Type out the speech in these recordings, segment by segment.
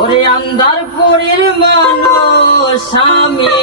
ওরে আন্ধারপুরের মানুষ আমি,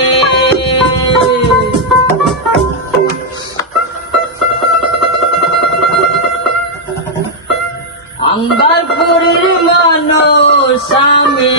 আন্ধারপুরের মানুষ আমি,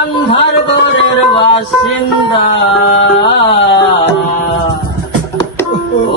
আন্ধার ঘরের বাসিন্দা। ও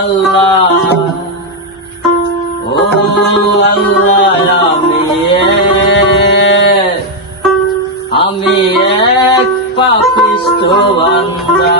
আল্লাহ, ও আল্লাহ, আমি এক পাপিষ্ঠ বান্দা।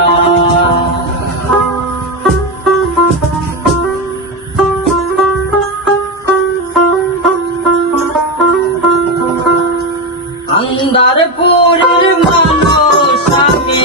আন্ধারপুরের মানুষ আমি,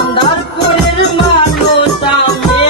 আন্ধারপুরের মানুষ আমি,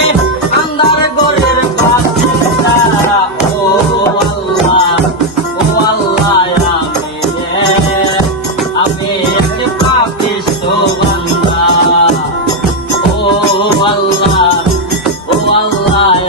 আন্ধার ঘরের বাসিন্দা। ও আল্লাহ, ও আল্লাহ, আমি এক পাপিষ্ঠ বান্দা। ও আল্লাহ, ও আল্লাহ,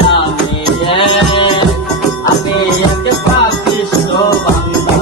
আমি এক পাপিষ্ঠ বান্দা।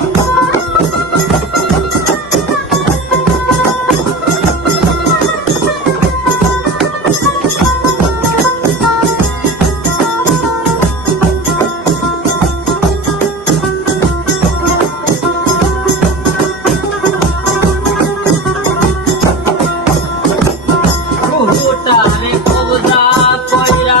ভুটানে কবজা কইরা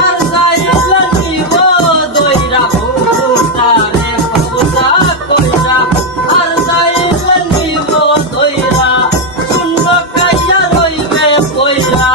আর যাইলা নিব দইরা। ভুটানে কবজা কইরা আর যাইলা নিব দইরা। শূন্য খাইয়া রইবে পইরা,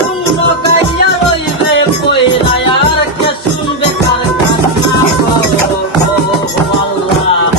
শূন্য খাইয়া রইবে পইরা। আর কে শুনবে কার কান্না? ও আল্লাহ,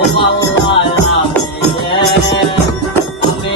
ও আল্লাহ, আমি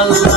আল্লাহ